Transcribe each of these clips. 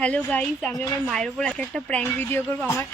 Hello guys, আমি আমার মায়ের উপর একটা প্র্যাঙ্ক ভিডিও করবো আমার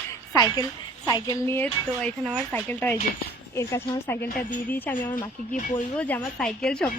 সাইকেল নিয়ে। তো এখানে আমার সাইকেলটা এই যে এর কাছে আমার সাইকেলটা দিয়ে দিয়েছে। আমি আমার মাকে গিয়ে বলবো যে আমার সাইকেল সব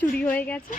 চুরি হয়ে গেছে।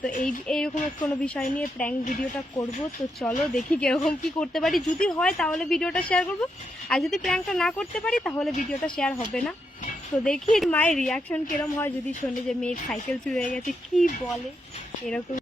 তো এইরকম কোনো বিষয় নিয়ে প্র্যাঙ্ক ভিডিওটা করব। তো চলো দেখি কীরকম কী করতে পারি। যদি হয় তাহলে ভিডিওটা শেয়ার করব, আর যদি প্র্যাঙ্কটা না করতে পারি তাহলে ভিডিওটা শেয়ার হবে না। তো দেখি মায়ের রিয়াকশন কীরকম হয় যদি শোনে যে মেয়ের সাইকেল চুরি হয়ে গেছে, কি বলে এরকম।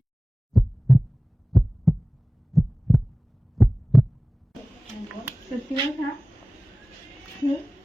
সত্যি কথা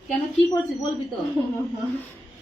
কেন, কি করছিস বলবি তো?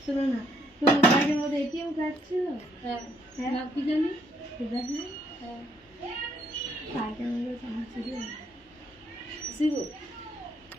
শোনো না, তোমার ব্যাগের মধ্যে এটিএম কার্ড ছিল? হ্যাঁ, না কি জানি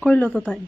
কইলো তো তাই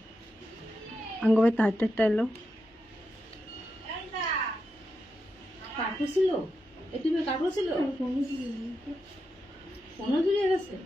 আঙ্গবে তাইটা এলো কাপড় ছিল, এটিএম এর কাপড় ছিল, ফোনও জুড়িয়ে গেছে।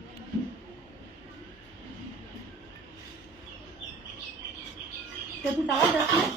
তুই তাহলে যাচ্ছিস?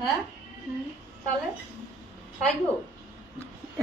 হ্যাঁ তাহলে সাইকেল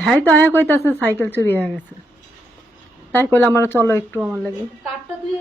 হ্যাঁ তো আয়া কইতাছে সাইকেল চুরি হয়ে গেছে, তাই কইলে আমরা চলো একটু আমার লাগে। কার্ডটা তুই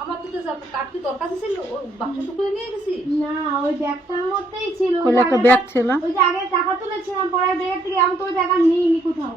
আমার তো কার্ড কি তোর কাছে ছিল? ওই বাক্সটা করে নিয়ে গেছিস? না, ওই ব্যাগটার মধ্যেই ছিল। কইলে একটা ব্যাগ ছিল, ওই যে আগে টাকা তুলেছিলাম পরে ব্যাগের থেকে, আমি তো ওই ব্যাগ আর নিইনি কোথাও,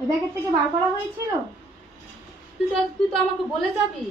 ওই ব্যাগের থেকে বার করা হয়েছিল। তুই তো আমাকে বলে যাবি।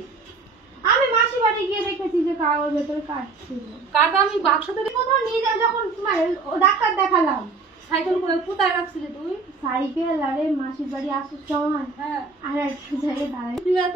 আমি মাসি বাড়ি গিয়ে দেখেছি যে কার ভেতরে কার্ড ছিল। কার্ড আমি বাক্স থেকে কোথাও নিয়ে যাও, যখন তোমার ডাক্তার দেখালাম। সাইকেল করে কোথায় রাখছিলি তুই? সাইকেল আরে মাসির বাড়ি আসার সময় হ্যাঁ, আর একটা জায়গায় দাঁড়াই। তুই এত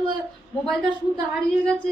মোবাইলটা শুনতে হারিয়ে গেছে।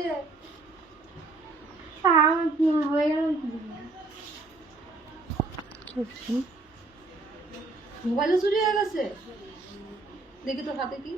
তা আমার কি হয়ে গেল কি? মোবাইলে চুরি হয়ে গেছে, দেখি তোর হাতে কি।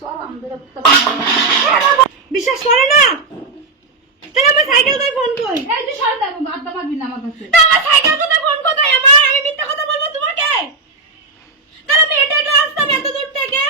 চল আমাদের বিশ্বাস করে না তাহলে আমার সাইকেল দিয়ে ফোন কই? এই যে সরে যাবো, আড্ডা পাবি না আমার কাছে। আমার সাইকেল দিয়ে ফোন কোথায় আমার? আমি মিথ্যা কথা বলবো তোমাকে? তাহলে আমি হেঁটে হেঁটে আসতাম এত দূর থেকে।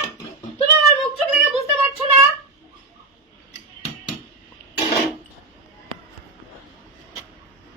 তুমি আমার মুখ চোখ দেখে বুঝতে পারছো না?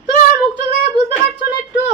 তুমি আমার মুখ চোখ দেখে বুঝতে পারছো না একটু?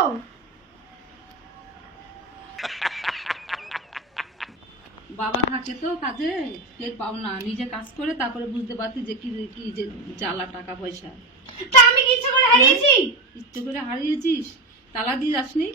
বাবা থাকে তো কাজে, টের পাও না, নিজে কাজ করে তারপরে বুঝতে পারছি যে কি কি যে জ্বালা টাকা পয়সা। তা আমি কি ইচ্ছা করে হারিয়েছি? ইচ্ছে করে হারিয়েছিস? তালা দিয়ে যাসনি?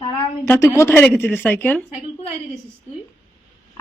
তারা আমি তা তুই কোথায় রেখেছিলি সাইকেল? সাইকেল কোথায় রেখেছিস তুই?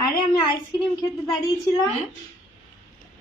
আরে আমি আইসক্রিম খেতে দাঁড়িয়েছিলাম। হ্যাঁ,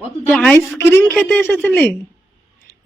অত তুই আইসক্রিম খেতে এসেছিলি?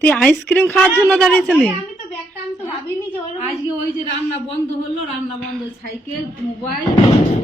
তুই আইসক্রিম খাওয়ার জন্য দাঁড়িয়েছিলি? আমি তো ব্যাগটা আমি তো ভাবিনি যে ওরকম। আজকে ওই যে রান্না বন্ধ হলো, রান্না বন্ধ, সাইকেল, মোবাইল,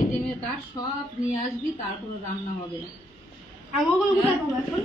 এটিএম এর কার্ড সব নিয়ে আসবি, তারপরে রান্না হবে। আমি ওগুলো কোথায় পাবো এখন?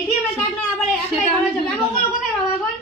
এটিএম এর কার্ড না আবার অ্যাপ্লাই করা যাবে। আমি ওগুলো কোথায় পাবো এখন?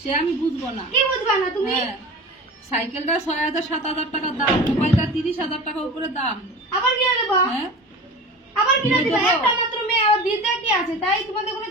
সে আমি বুঝবো না। কি বুঝবা না তুমি? হ্যাঁ, সাইকেলটা 6,000-7,000 টাকা দাম, মোবাইলটা 30,000 টাকা উপরে দাম। আবার কিনে দেবো? হ্যাঁ, আবার কিনে কিনে দেবো? দেবো। একটা মাত্র মেয়ে, আবার দিদা কি আছে তাই তোমাদের কোনো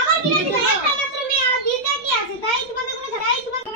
আবার কিনে দেবো? একটা মাত্র মেয়ে, আবার দিদা কি আছে তাই তোমাদের কোনো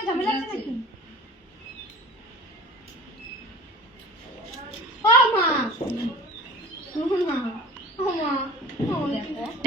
ঝামেলা আছে নাকি? ও মা, ও মা,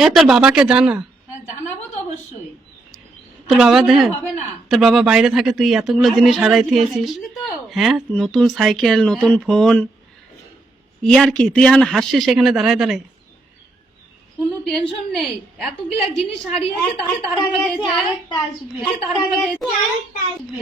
এ তোর বাবাকে জানা, হ্যাঁ জানাবো তো অবশ্যই। তোর বাবা দেখ, হবে না, তোর বাবা বাইরে থাকে, তুই এতগুলো জিনিস হারাই দিয়েছিস। বুঝলি তো? হ্যাঁ, নতুন সাইকেল, নতুন ফোন, ইয়ার কি তুই এখন হাসছিস এখানে দাঁড়ায় দাঁড়ায়? কোনো টেনশন নেই, এতগুলা জিনিস হারিয়েছে তাহলে তারপরে দিয়েছে। আরেকটা আসবে, তারপরে দিয়েছে। আরেকটা আসবে।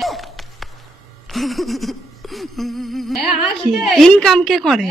হ্যাঁ, আসবে। ইনকাম কে করে?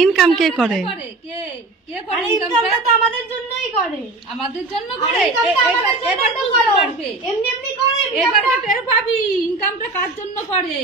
ইনকাম কে করে? কে কে করে আরে ইনকামটা? ইনকামটা তো আমাদের জন্যই করে। আমাদের জন্য আরে করে। ইনকামটা আমাদের জন্যই এবার তো বুঝতে করো। পারবে। এমনি এমনি করে এবার টের পাবি ইনকামটা কার জন্য করে।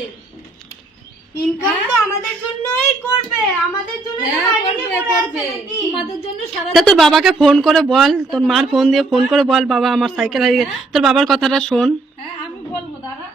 ইনকাম তো আমাদের জন্যই করবে, আমাদের জন্য তো হ্যাঁ, বাইরে করবে পড়ে আছে করবে, নাকি? তোমাদের জন্য সারা। তা তোর বাবাকে ফোন করে বল, তোর মার ফোন দিয়ে ফোন করে বল, বাবা আমার সাইকেল হারিয়ে গেছে। তোর বাবার কথাটা শোন। হ্যাঁ, আমি বলবো দাঁড়া।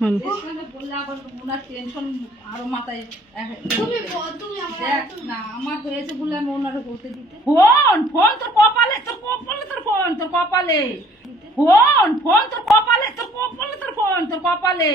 হুম। এখানে বললে আবার ওনার টেনশন আরো মাথায়। তুমি আমার দেখ না, আমার হয়েছে বলে আমি ওনারে বলতে দিতে। ফোন ফোন তোর কপালে, তোর কপালে, তোর ফোন তোর কপালে, ফোন ফোন তোর কপালে, তোর কপালে, তোর ফোন তোর কপালে।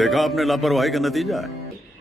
देखा आपने लापरवाही का नतीजा है।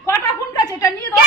কটা ফোন কাছে এটা নিয়ে দাও।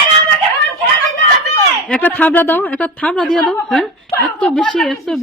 একটা থাবড়া দাও, একটা থাবড়া দিয়ে দাও। হ্যাঁ, এত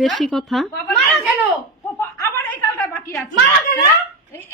বেশি কথা। মারা কেন? আবার এই গালটা বাকি আছে। মারা কেন?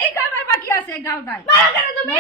এই গালটা বাকি আছে, এই গালটায়। মারা কেন তুমি?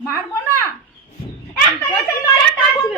মারবো না। একটা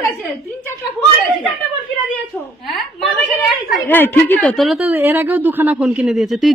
করেছে, 3-4টা ফোন করেছে। চারটে ফোন কিনে দিয়েছো হ্যাঁ? মামা কিনে দিয়েছে। এই ঠিকই তো, তোরা তো এর আগেও দুখানা ফোন কিনে দিয়েছে। তুই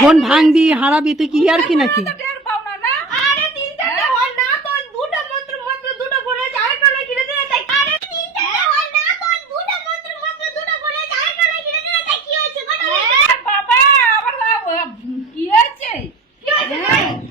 ফোন ভাঙবি হারাবি, তুই কি আর কি নাকি? তো টের পাও না, না? আরে 3-4টে হয় না তো, দুটো মাত্র দুটো ফোন আছে, আরেকটা না কিনে দিলে তাই। আরে 3-4টে হয় না তো, দুটো মাত্র দুটো ফোন আছে, আরেকটা না কিনে দিলে তাই। কি হয়েছে কথা বলে? বাবা, আবার কি হয়েছে? কি হয়েছে?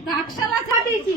টাকশালা ছাড়িয়েছি।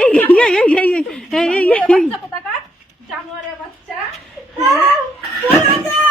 এই এই এই এই এই এই এই এই এই বাচ্চা কোথাকার? জানোয়ারের বাচ্চা। হ্যাঁ? ফোন আছে,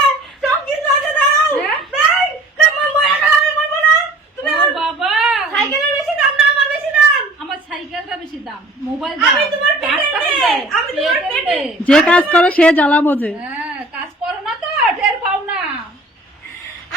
সব কিছু আছে দাও। হ্যাঁ? দেখ, কেমন মরে গেল, আমি মরবো না। তুমি ও বাবা, সাইকেলের বেশি দাম না আমার বেশি দাম। আমার সাইকেলটা বেশি দাম, মোবাইল দাম। আমি তোমার পেটের কাজটা মেয়ে, কোথায়? আমি তোমার পেটের পেটের। মেয়ে। যে কাজ করে সে জ্বালা বোঝে। হ্যাঁ, কাজ করো না তো টের পাও না।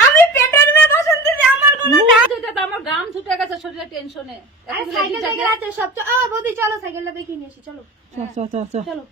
আমি পেটের মেয়ে বসন্তি যে আমার কোনো মুখ ধুতে তো আমার গাম ছুটে গেছে শরীরে টেনশনে। আরে সাইকেল টাইকেল আছে সব তো। বৌদি চলো সাইকেলটা দেখিয়ে নিয়ে আসি, চলো চ চ চ চ। চলো।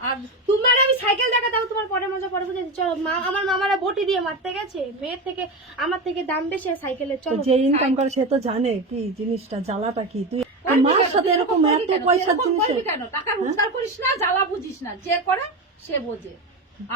আর তোমার আমি সাইকেল দেখা দাও, তোমার পরে মজা পরে বুঝেছি। চলো আমার মামারা বটি দিয়ে মারতে গেছে, মেয়ের থেকে আমার থেকে দাম বেশি সাইকেলের। চলো যে ইনকাম করে সে তো জানে কি জিনিসটা, জ্বালাটা কি। তুই মার সাথে এরকম এত পয়সার জিনিস। করবি কেন? টাকা রোজগার করিস না, জ্বালা বুঝিস না। যে করে সে বোঝে।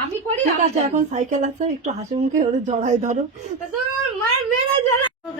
আমি করি, ঠিক আমি আছে, এখন সাইকেল আছে, একটু হাসি মুখে ওদের জড়াই ধরো।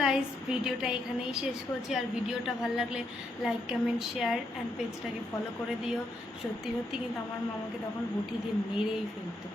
গাইস ভিডিওটা এখানেই শেষ করছি। আর ভিডিওটা ভালো লাগলে লাইক কমেন্ট শেয়ার অ্যান্ড পেজটাকে ফলো করে দিও। সত্যি সত্যি কিন্তু আমার মামাকে তখন বটি দিয়ে মেরেই ফেলতো।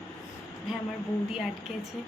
হ্যাঁ, আমার বৌদি আটকেছে।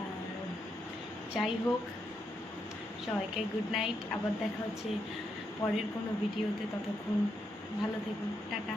আর যাই হোক, সবাইকে গুড নাইট। আবার দেখা হচ্ছে পরের কোনো ভিডিওতে। ততক্ষণ ভালো থেকো, টাটা।